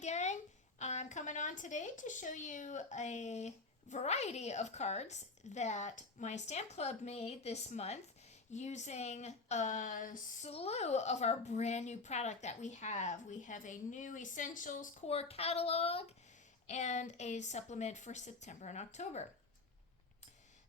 gang. I'm coming on today to show you a variety of cards that my stamp club made this month using a slew of our brand new product that we have. We have a new Essentials Core catalog and a supplement for September and October.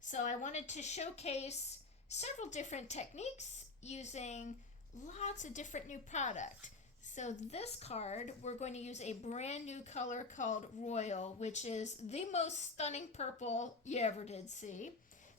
So I wanted to showcase several different techniques using lots of different new product. So this card, we're going to use a brand new color called Royal, which is the most stunning purple you ever did see,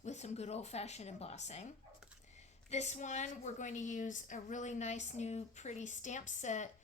with some good old-fashioned embossing. This one, we're going to use a really nice new pretty stamp set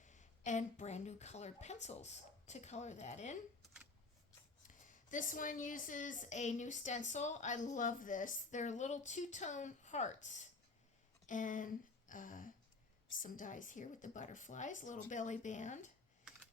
and brand new colored pencils to color that in. This one uses a new stencil. I love this. They're little two-tone hearts. And some dies here with the butterflies, a little belly band,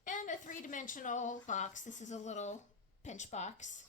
and a three-dimensional box. This is a little pinch box,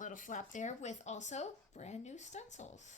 little flap there with also brand new stencils.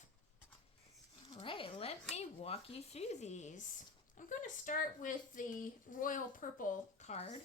All right, let me walk you through these. I'm going to start with the Royal Purple card.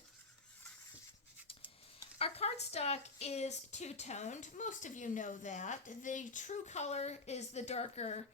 Our cardstock is two-toned. Most of you know that. The true color is the darker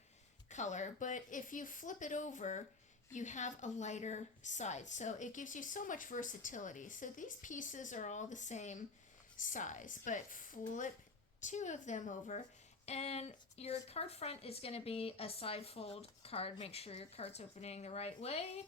color, but if you flip it over, you have a lighter side, so it gives you so much versatility. So these pieces are all the same size, but flip two of them over, and your card front is going to be a side fold card. Make sure your card's opening the right way.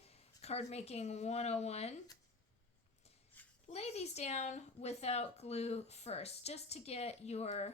Card making 101. Lay these down without glue first, just to get your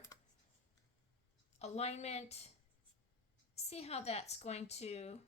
alignment. See how that's going to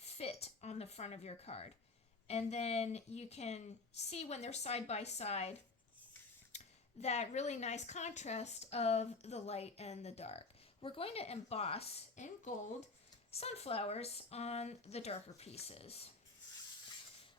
fit on the front of your card. And then you can see when they're side by side that really nice contrast of the light and the dark. We're going to emboss in gold sunflowers on the darker pieces.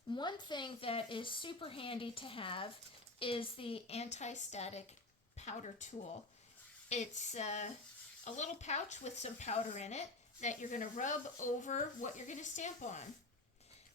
One thing that is super handy to have is the anti-static powder tool. It's a little pouch with some powder in it that you're going to rub over what you're going to stamp on.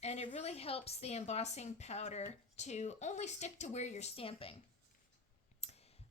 And it really helps the embossing powder to only stick to where you're stamping.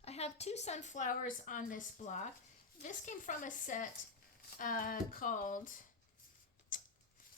I have two sunflowers on this block. This came from a set called,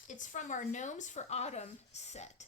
it's from our Gnomes for Autumn set,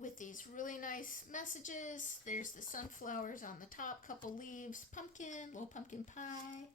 with these really nice messages. There's the sunflowers on the top, couple leaves, pumpkin, little pumpkin pie,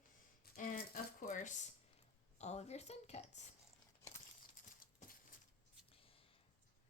and of course, all of your thin cuts.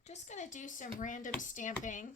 Just going to do some random stamping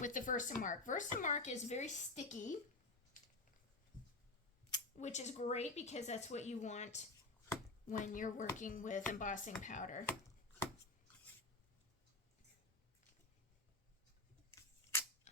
with the Versamark. Versamark is very sticky, which is great because that's what you want when you're working with embossing powder.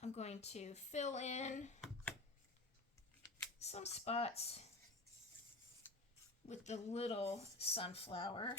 I'm going to fill in some spots with the little sunflower.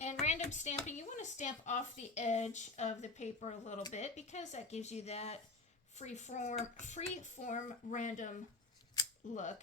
And random stamping, you want to stamp off the edge of the paper a little bit because that gives you that free form random look.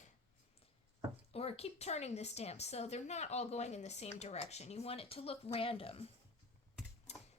Or keep turning the stamps so they're not all going in the same direction. You want it to look random.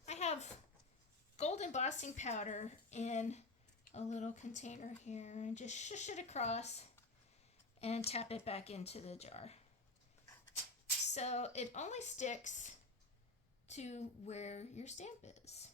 I have gold embossing powder in a little container here, and just shush it across and tap it back into the jar. So it only sticks to where your stamp is.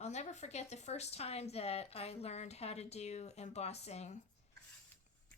I'll never forget the first time that I learned how to do embossing.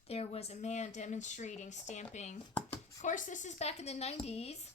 There was a man demonstrating stamping. Of course, this is back in the 90s.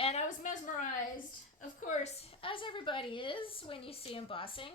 And I was mesmerized, of course, as everybody is when you see embossing.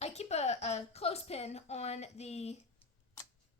I keep a clothespin on the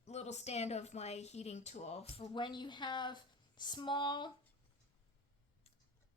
little stand of my heating tool for when you have small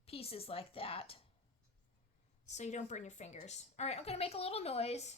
pieces like that, so you don't burn your fingers. All right, I'm going to make a little noise.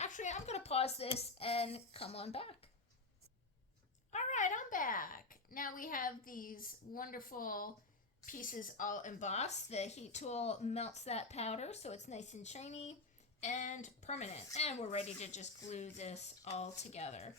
Actually, I'm going to pause this and come on back. All right, I'm back. Now we have these wonderful pieces all embossed. The heat tool melts that powder so it's nice and shiny and permanent. And we're ready to just glue this all together.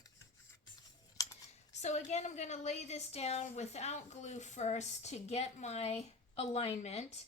So again, I'm going to lay this down without glue first to get my alignment.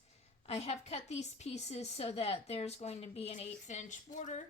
I have cut these pieces so that there's going to be an 1/8 inch border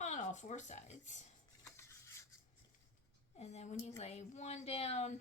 on all 4 sides. And then when you lay one down,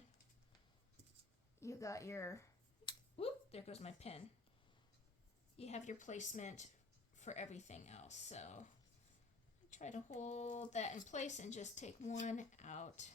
you got your, whoop, there goes my pin. You have your placement for everything else. So try to hold that in place and just take one out.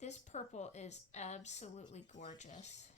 This purple is absolutely gorgeous.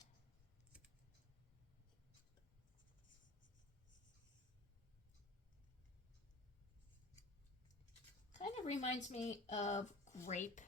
Kind of reminds me of grape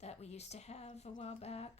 that we used to have a while back.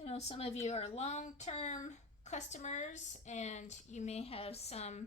I know some of you are long-term customers and you may have some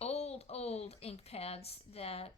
old ink pads that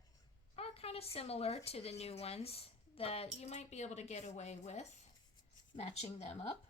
are kind of similar to the new ones that you might be able to get away with matching them up.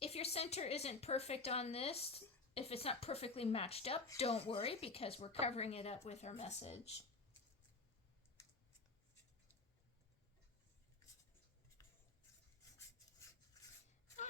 If your center isn't perfect on this, if it's not perfectly matched up, don't worry because we're covering it up with our message.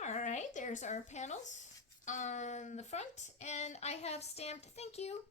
All right, there's our panels on the front, and I have stamped "Thank you"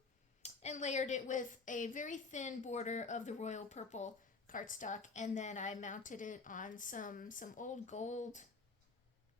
and layered it with a very thin border of the royal purple cardstock, and then I mounted it on some old gold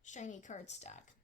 shiny cardstock.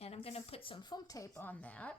And I'm going to put some foam tape on that.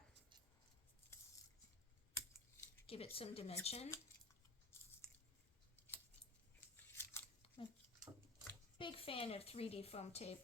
Give it some dimension. I'm a big fan of 3D foam tape.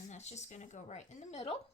And that's just going to go right in the middle.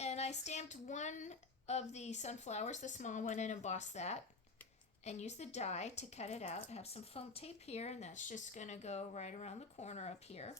And I stamped one of the sunflowers, the small one, and embossed that. And use the die to cut it out. I have some foam tape here, and that's just going to go right around the corner up here.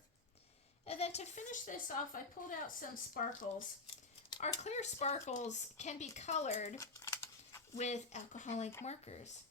And then to finish this off, I pulled out some sparkles. Our clear sparkles can be colored with alcohol ink markers.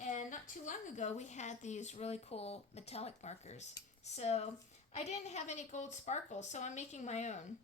And not too long ago, we had these really cool metallic markers. So I didn't have any gold sparkles, so I'm making my own.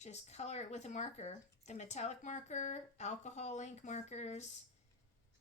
Just color it with a marker. The metallic marker, alcohol ink markers,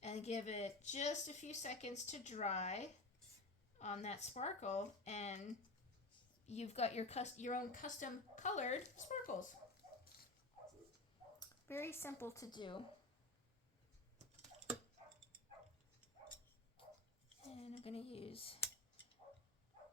and give it just a few seconds to dry on that sparkle, and you've got your own custom colored sparkles. Very simple to do. And I'm going to use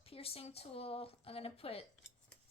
piercing tool. I'm going to put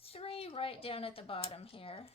3 right down at the bottom here.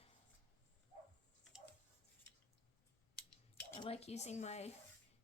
I like using my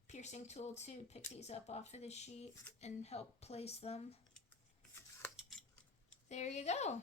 piercing tool to pick these up off of the sheet and help place them. There you go.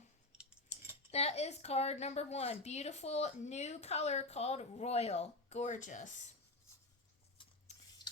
That is card number 1. Beautiful new color called Royal. Gorgeous.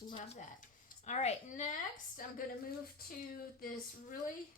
Love that. All right, next I'm going to move to this really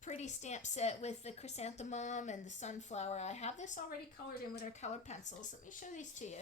pretty stamp set with the chrysanthemum and the sunflower. I have this already colored in with our color pencils. Let me show these to you.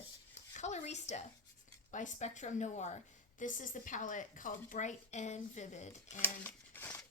Colorista by Spectrum Noir. This is the palette called Bright and Vivid, and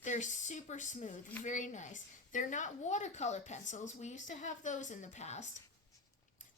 they're super smooth, very nice. They're not watercolor pencils. We used to have those in the past.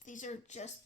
These are just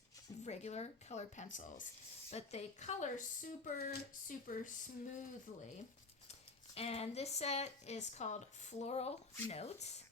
regular color pencils, but they color super smoothly. And this set is called Floral Notes,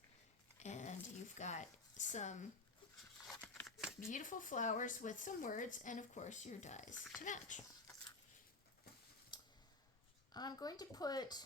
and you've got some beautiful flowers with some words, and of course your dies to match. I'm going to put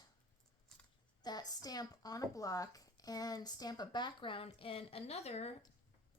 that stamp on a block and stamp a background in another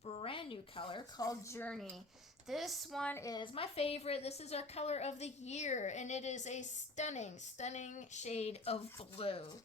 brand new color called Journey. This one is my favorite. This is our color of the year, and it is a stunning shade of blue.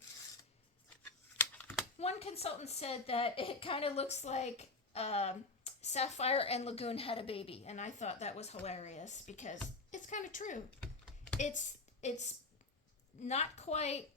One consultant said that it kind of looks like Sapphire and Lagoon had a baby, and I thought that was hilarious because it's kind of true. It's not quite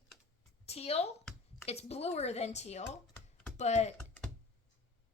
teal. It's bluer than teal, but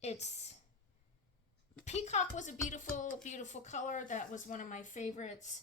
it's peacock was a beautiful, beautiful color. That was one of my favorites.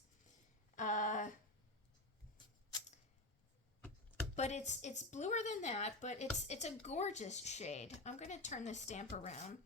But it's bluer than that, but it's a gorgeous shade. I'm going to turn this stamp around,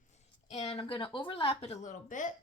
and I'm going to overlap it a little bit.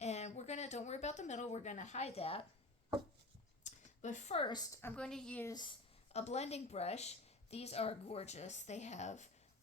And we're going to, don't worry about the middle, we're going to hide that. But first, I'm going to use a blending brush. These are gorgeous. They have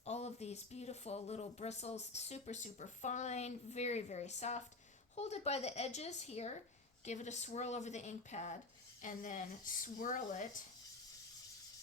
all of these beautiful little bristles, super, super fine, very, very soft. Hold it by the edges here, give it a swirl over the ink pad, and then swirl it.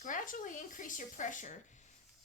Gradually increase your pressure.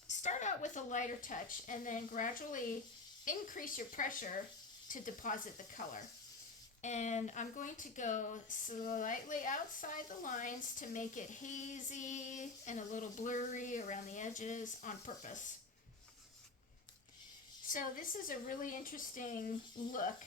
Start out with a lighter touch, and then gradually increase your pressure to deposit the color. And I'm going to go slightly outside the lines to make it hazy and a little blurry around the edges on purpose. So this is a really interesting look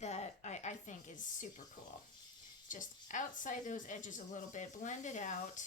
that I think is super cool. Just outside those edges a little bit, blend it out.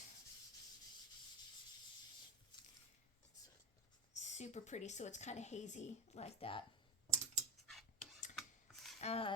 Super pretty, so it's kind of hazy like that.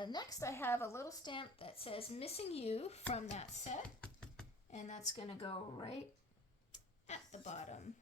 Next I have a little stamp that says Missing You from that set, and that's going to go right at the bottom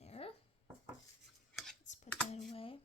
there. Let's put that away.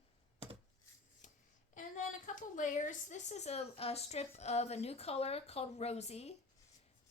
And then a couple layers. This is a strip of a new color called Rosy,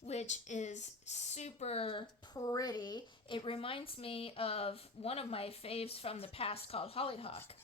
which is super pretty. It reminds me of one of my faves from the past called Hollyhock.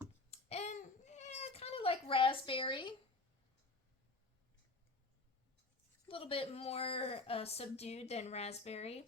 And kind of like raspberry. A little bit more subdued than raspberry.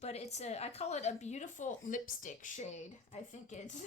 But it's I call it a beautiful lipstick shade. I think it's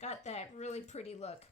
got that really pretty look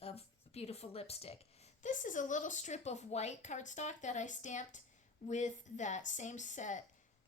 of beautiful lipstick. This is a little strip of white cardstock that I stamped with that same set,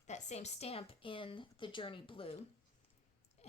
that same stamp in the Journey Blue.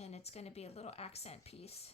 And it's going to be a little accent piece.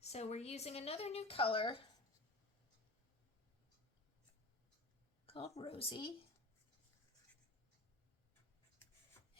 So we're using another new color called Rosy.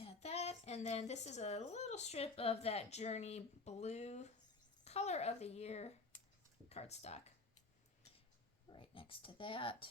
Add that, and then this is a little strip of that Journey Blue Color of the Year cardstock. Right next to that.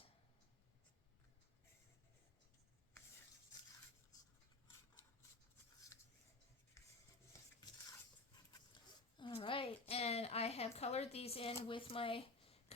All right, and I have colored these in with my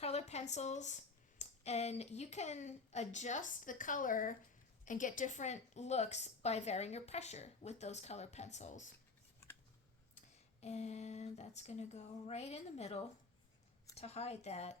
color pencils, and you can adjust the color and get different looks by varying your pressure with those color pencils. And that's going to go right in the middle to hide that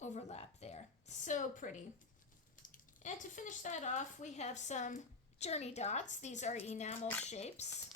overlap there. So pretty. And to finish that off, we have some Journey dots. These are enamel shapes.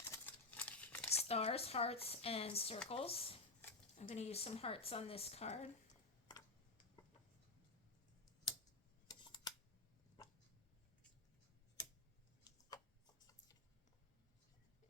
Stars, hearts, and circles. I'm going to use some hearts on this card.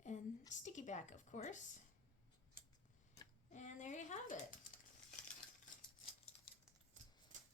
And sticky back, of course. And there you have it.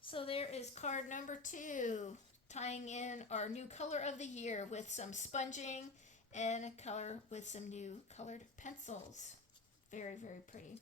So there is card number 2, tying in our new color of the year with some sponging and a color with some new colored pencils. Very, very pretty.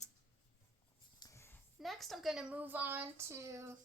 Next, I'm going to move on to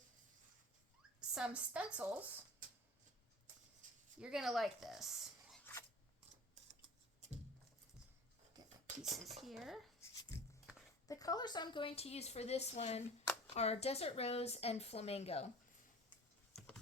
some stencils. You're going to like this. Get the pieces here. The colors I'm going to use for this one are Desert Rose and Flamingo.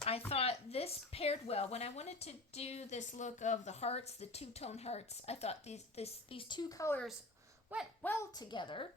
I thought this paired well. When I wanted to do this look of the hearts, the two-tone hearts, I thought these two colors went well together.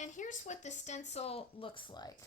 And here's what the stencil looks like.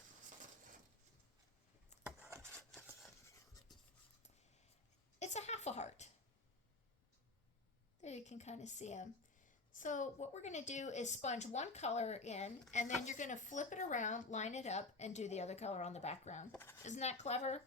It's a half a heart. There you can kind of see them. So what we're going to do is sponge one color in, and then you're going to flip it around, line it up, and do the other color on the background. Isn't that clever?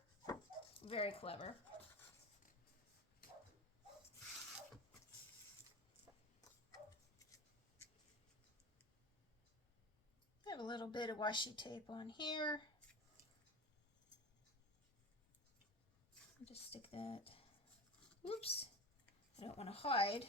Very clever. I have a little bit of washi tape on here. stick that. Oops. I don't want to hide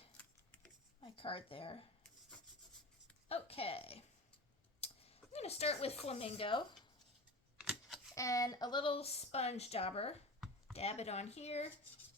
my card there. Okay. I'm going to start with Flamingo and a little sponge dauber. Dab it on here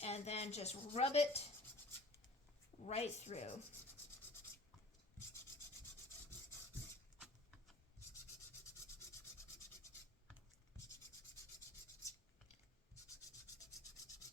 and then just rub it right through.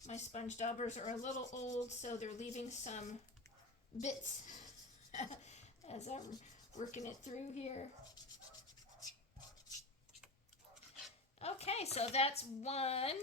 My sponge daubers are a little old, so they're leaving some bits as I'm working it through here. Okay, so that's one.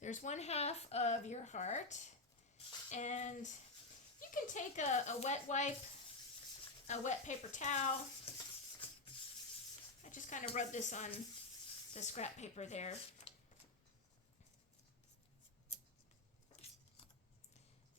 There's one half of your heart. And you can take a wet wipe, a wet paper towel. I just kind of rub this on the scrap paper there.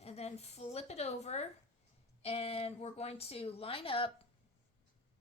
And then flip it over, and we're going to line up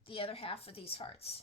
the other half of these hearts.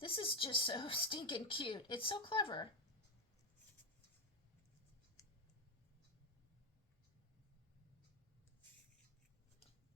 This is just so stinking cute. It's so clever.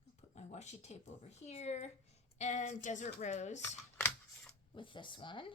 I'll put my washi tape over here, and Desert Rose with this one.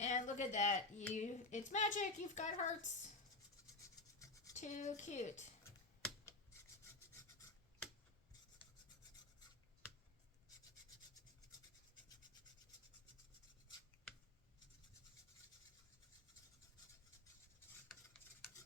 And look at that, it's magic, you've got hearts. Too cute.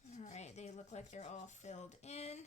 All right, they look like they're all filled in.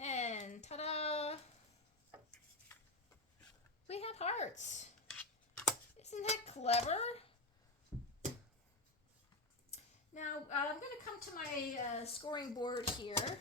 And ta-da! We have hearts. Isn't that clever? Now, I'm going to come to my scoring board here,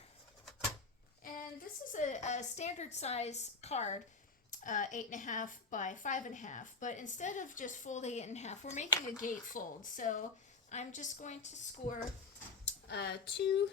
and this is a standard size card, 8.5 by 5.5, but instead of just folding it in half, we're making a gatefold, so I'm just going to score 2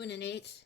and an eighth,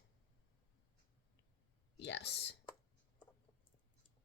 yes,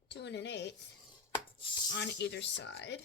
2 and an eighth on either side.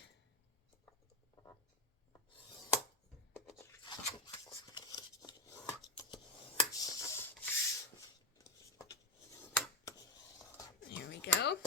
Go.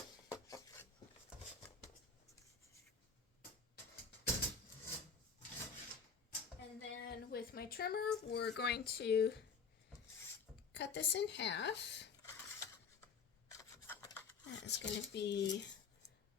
And then with my trimmer, we're going to cut this in half. That's going to be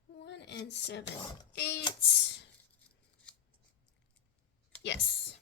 1 7/8. Yes.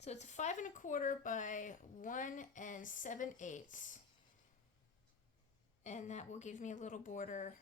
So it's a 5 1/4 by 1 7/8, and that will give me a little border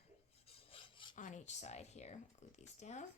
on each side here. Glue these down.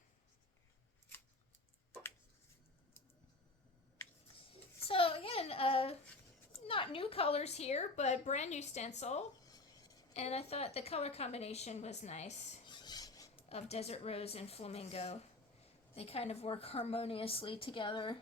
So again, not new colors here, but brand new stencil, and I thought the color combination was nice of Desert Rose and Flamingo. They kind of work harmoniously together.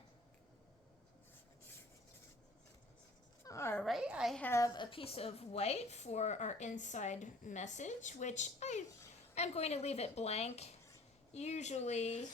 All right, I have a piece of white for our inside message, which I'm going to leave it blank. Usually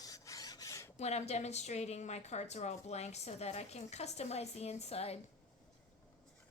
when I'm demonstrating, my cards are all blank so that I can customize the inside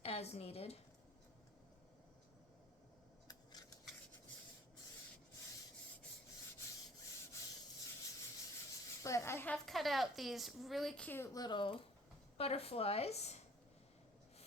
as needed. But I have cut out these really cute little butterflies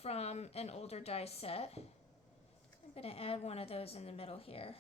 from an older die set. I'm going to add one of those in the middle here.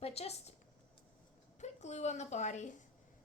But just put glue on the body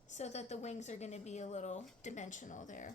so that the wings are going to be a little dimensional there.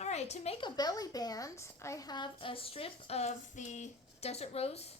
All right, to make a belly band, I have a strip of the Desert Rose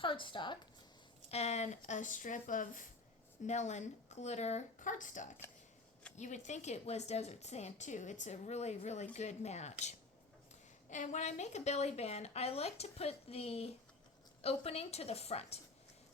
cardstock and a strip of Melon glitter cardstock. You would think it was Desert Sand too. It's a really, really good match. And when I make a belly band, I like to put the opening to the front.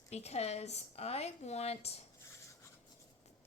because I want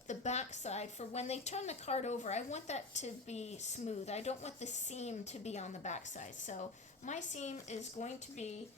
the back side for when they turn the card over, I want that to be smooth. I don't want the seam to be on the back side. So my seam is going to be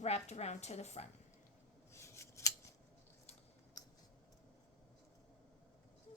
wrapped around to the front.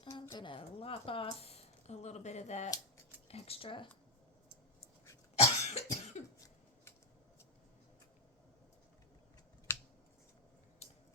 I'm going to lop off a little bit of that extra.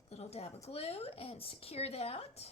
Little dab of glue and secure that.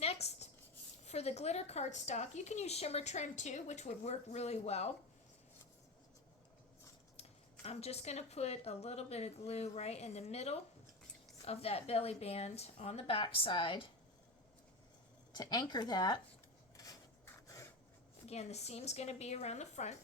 Next, for the glitter cardstock, you can use shimmer trim too, which would work really well. I'm just going to put a little bit of glue right in the middle of that belly band on the back side to anchor that. Again, the seam's going to be around the front.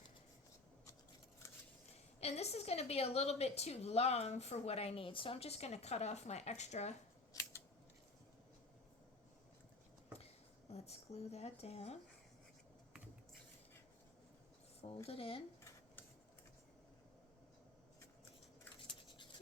And this is going to be a little bit too long for what I need, so I'm just going to cut off my extra. Let's glue that down. Fold it in.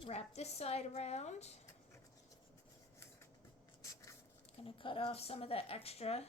Wrap this side around. Gonna cut off some of that extra.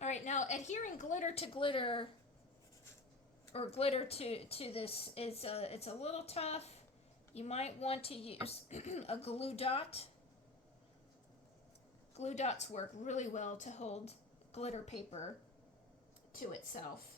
All right, now adhering glitter to glitter, or glitter to this is it's a little tough. You might want to use a glue dot. Glue dots work really well to hold glitter paper to itself.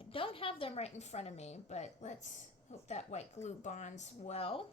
I don't have them right in front of me, but let's hope that white glue bonds well.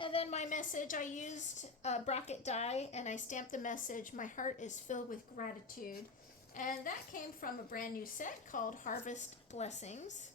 And then my message, I used Brocket die and I stamped the message, "My heart is filled with gratitude." And that came from a brand new set called Harvest Blessings.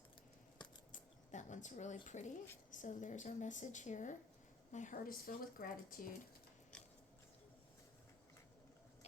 That one's really pretty. So there's our message here. My heart is filled with gratitude.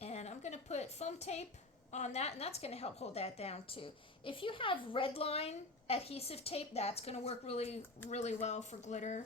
And I'm going to put foam tape on that, and that's going to help hold that down too. If you have red line adhesive tape, that's going to work really, really well for glitter.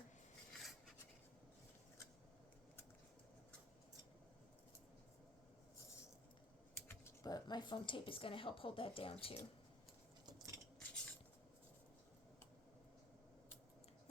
But my foam tape is going to help hold that down too.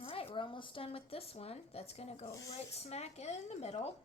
All right, we're almost done with this one. That's going to go right smack in the middle.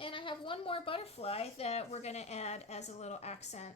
And I have one more butterfly that we're going to add as a little accent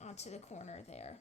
onto the corner there.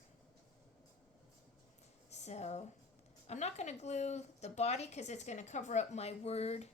So I'm not going to glue the body because it's going to cover up my word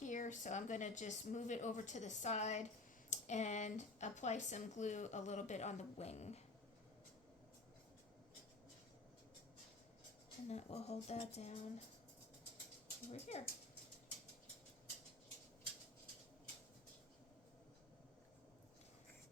here. So I'm going to just move it over to the side and apply some glue a little bit on the wing. And that will hold that down over here.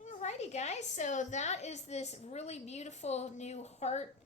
Alrighty guys, so that is this really beautiful new heart,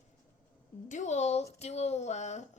dual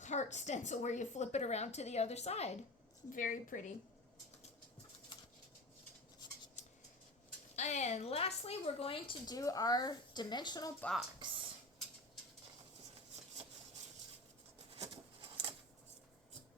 heart stencil where you flip it around to the other side. Very pretty. And lastly, we're going to do our dimensional box.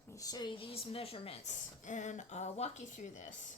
Let me show you these measurements and I'll walk you through this.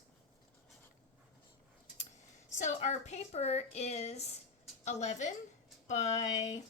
So our paper is 11 by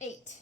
8.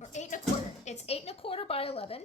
Or 8 1/4. It's 8 1/4 by 11.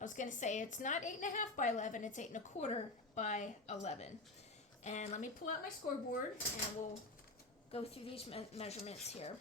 I was going to say it's not 8 1/2 by 11, it's 8 1/4 by 11. And let me pull out my scoreboard and we'll go through these measurements here.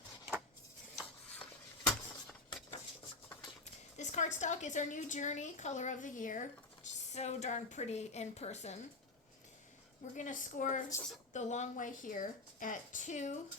This cardstock is our new Journey color of the year. So darn pretty in person. We're going to score the long way here at 2,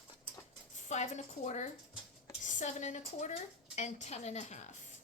5 1/4, 7 1/4, and 10 1/2.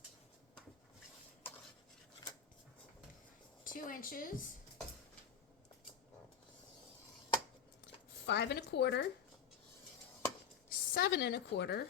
2 inches, 5 1/4, 7 1/4,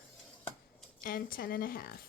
and 10 1/2.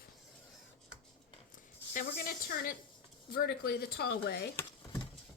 Then we're going to turn it vertically the tall way,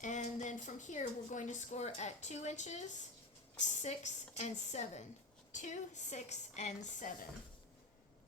and then from here we're going to score at 2 inches, 6, and 7. 2, 6, and 7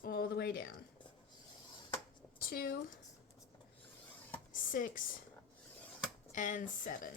all the way down. 2, 6, and 7.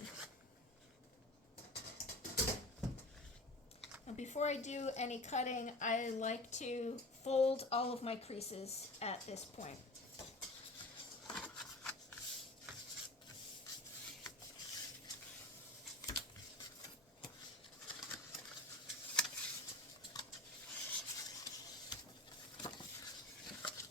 Now before I do any cutting, I like to fold all of my creases at this point.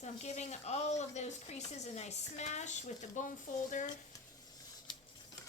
So I'm giving all of those creases a nice smash with the bone folder,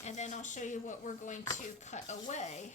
and then I'll show you what we're going to cut away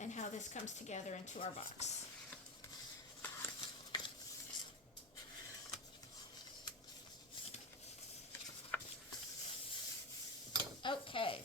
and how this comes together into our box. Okay,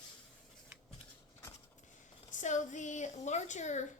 so the larger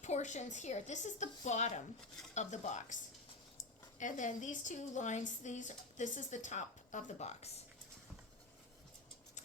portions here, this is the bottom of the box. And then these two lines, this is the top of the box.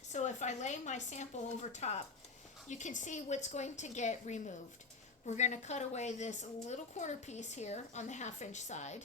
So if I lay my sample over top, you can see what's going to get removed. We're going to cut away this little corner piece here on the 1/2 inch side.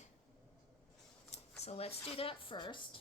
So let's do that first.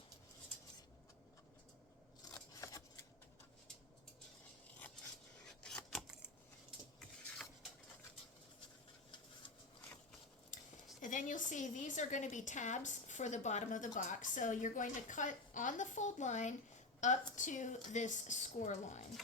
And then you'll see these are going to be tabs for the bottom of the box. So you're going to cut on the fold line up to this score line.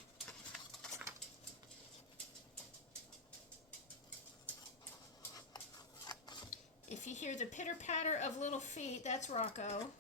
If you hear the pitter-patter of little feet, that's Rocco.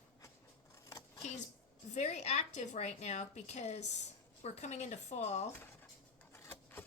He's very active right now because we're coming into fall,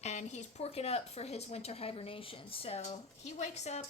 and he's porking up for his winter hibernation. So he wakes up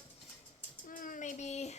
maybe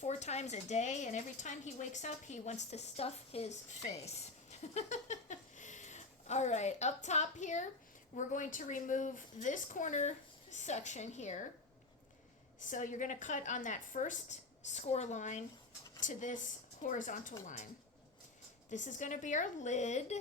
4 times a day, and every time he wakes up, he wants to stuff his face. All right, up top here, we're going to remove this corner section here. So you're going to cut on that first score line to this horizontal line. This is going to be our lid,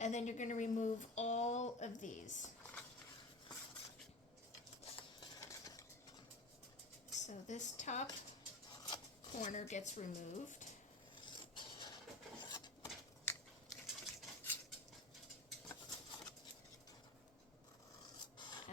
and then you're going to remove all of these. So this top corner gets removed.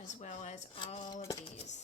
As well as all of these.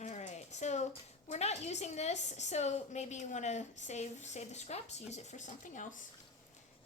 All right, so we're not using this, so maybe you want to save the scraps, use it for something else.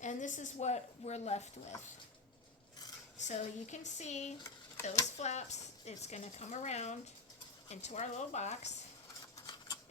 And this is what we're left with. So you can see those flaps, it's going to come around into our little box,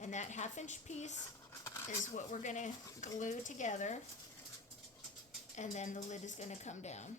and that 1/2 inch piece is what we're going to glue together, and then the lid is going to come down.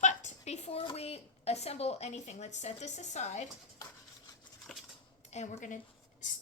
But before we assemble anything, let's set this aside, and we're going to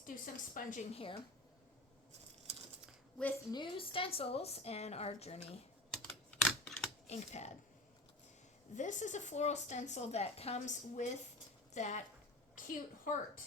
do some sponging here with new stencils and our Journey ink pad. This is a floral stencil that comes with that cute heart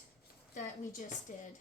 that we just did.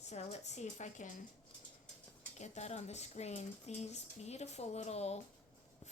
So let's see if I can get that on the screen. These beautiful little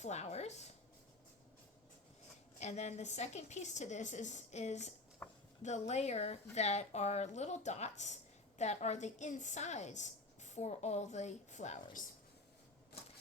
flowers. And then the second piece to this is the layer that are little dots that are the insides for all the flowers.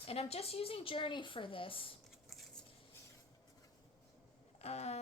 And I'm just using Journey for this.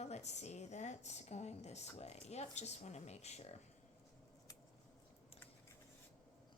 Let's see, that's going this way. Yep, just want to make sure.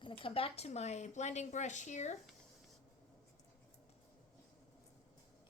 I'm going to come back to my blending brush here.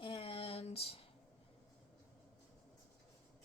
And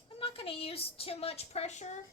I'm not going to use too much pressure.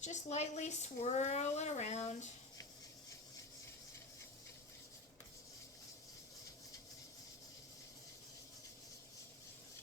Just lightly swirl it around.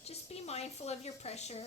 Just be mindful of your pressure.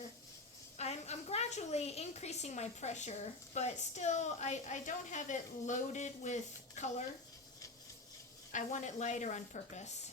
I'm gradually increasing my pressure, but still I don't have it loaded with color. I want it lighter on purpose.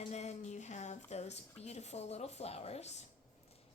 And then you have those beautiful little flowers.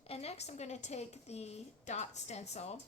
And next I'm going to take the dot stencil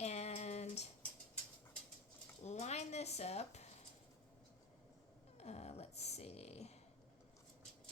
and line this up. Let's see,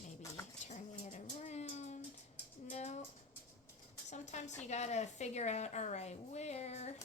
maybe turning it around. No, sometimes you gotta figure out, all right, where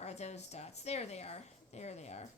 are those dots? There they are. There they are.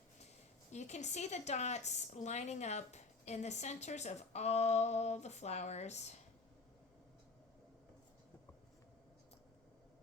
You can see the dots lining up in the centers of all the flowers.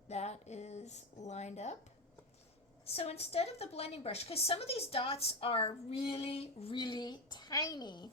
That is lined up. So instead of the blending brush, because some of these dots are really, really tiny,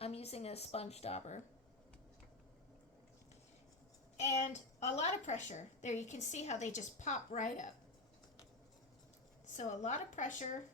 I'm using a sponge dauber. And a lot of pressure. There, you can see how they just pop right up. So a lot of pressure,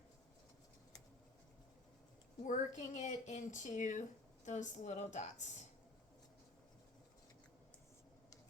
working it into those little dots.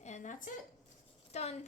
And that's it. Done.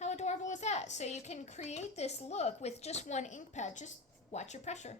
How adorable is that? So you can create this look with just one ink pad. Just watch your pressure.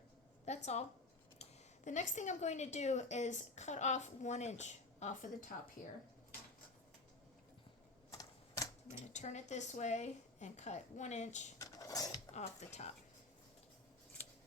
That's all. The next thing I'm going to do is cut off 1 inch off of the top here. I'm going to turn it this way and cut 1 inch off the top.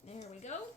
There we go.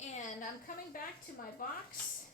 And I'm coming back to my box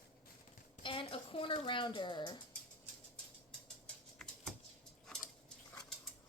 and a corner rounder.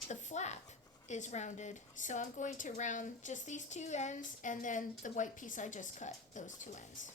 The flap is rounded, so I'm going to round just these 2 ends and then the white piece I just cut, those 2 ends.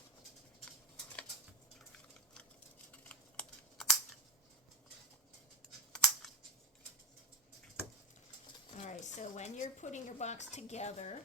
Alright, so when you're putting your box together,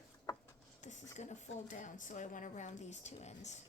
this is going to fold down, so I want to round these 2 ends.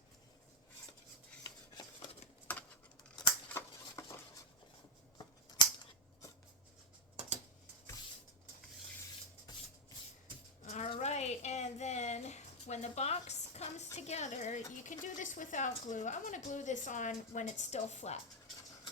Alright, and then when the box comes together, you can do this without glue. I want to glue this on when it's still flat.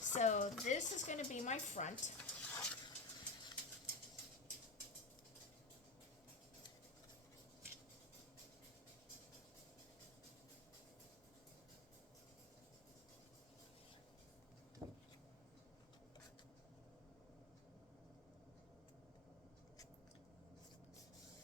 So this is going to be my front.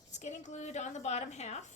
It's getting glued on the bottom half,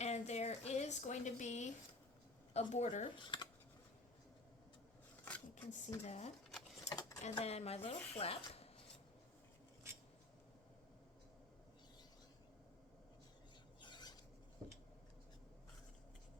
and there is going to be a border. You can see that. And then my little flap.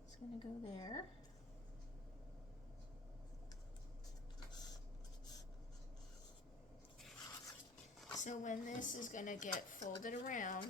It's going to go there. So when this is going to get folded around,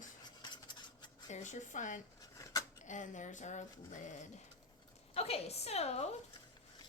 there's your front, and there's our lid. Okay, so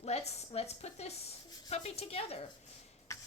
let's put this puppy together.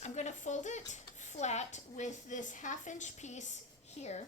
I'm going to fold it flat with this 1/2 inch piece here,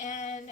and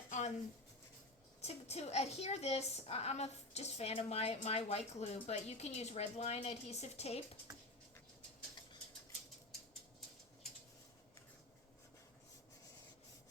to adhere this, I'm a just fan of my white glue, but you can use Redline adhesive tape.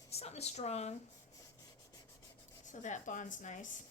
Something strong, so that bonds nice.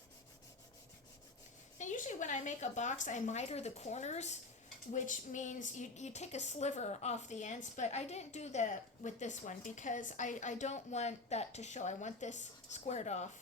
And usually when I make a box, I miter the corners, which means you take a sliver off the ends, but I didn't do that with this one because I don't want that to show. I want this squared off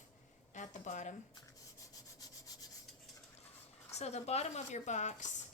at the bottom. So the bottom of your box,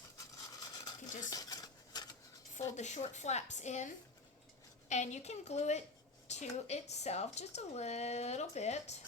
you just fold the short flaps in, and you can glue it to itself just a little bit.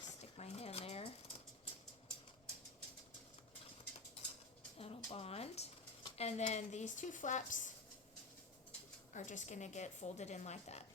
Stick my hand there. That'll bond. And then these 2 flaps are just going to get folded in like that.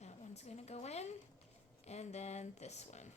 That one's going to go in, and then this one.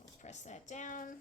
We'll press that down.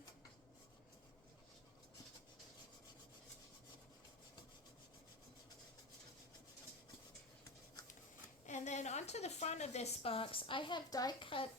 And then onto the front of this box, I have die cut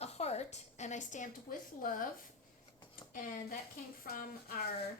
a heart, and I stamped with love, and that came from our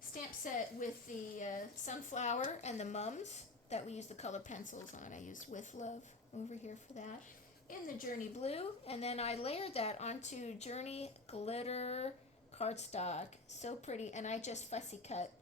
stamp set with the sunflower and the mums that we use the color pencils on. I used With Love over here for that. In the Journey Blue, and then I layered that onto Journey Glitter cardstock. So pretty, and I just fussy cut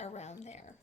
around there.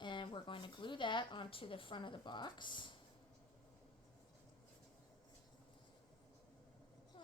And we're going to glue that onto the front of the box.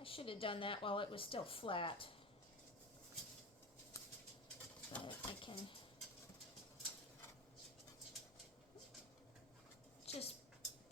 I should have done that while it was still flat, but I can just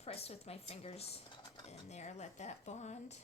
press with my fingers in there, let that bond.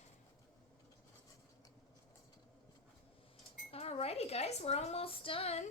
Alrighty guys, we're almost done.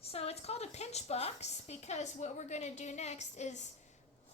So it's called a pinch box because what we're going to do next is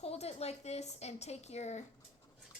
hold it like this and take your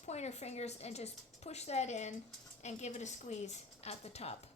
pointer fingers and just push that in and give it a squeeze at the top.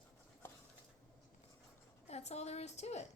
That's all there is to it.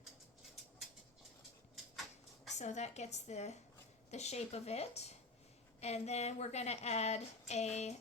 So that gets the shape of it. And then we're going to add a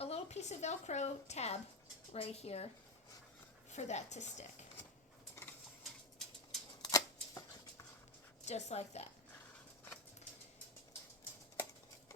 little piece of Velcro tab right here for that to stick. Just like that.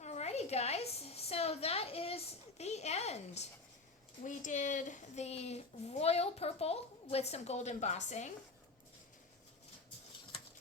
Alrighty guys, so that is the end. We did the royal purple with some gold embossing.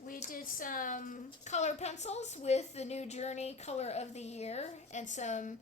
We did some color pencils with the new Journey Color of the Year and some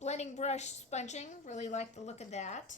blending brush sponging. Really like the look of that.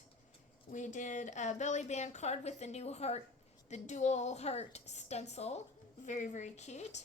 We did a belly band card with the new heart, the dual heart stencil. Very, very cute.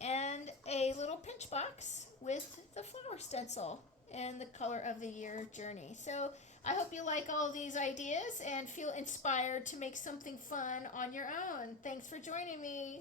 And a little pinch box with the flower stencil and the Color of the Year Journey. So I hope you like all of these ideas and feel inspired to make something fun on your own. Thanks for joining me.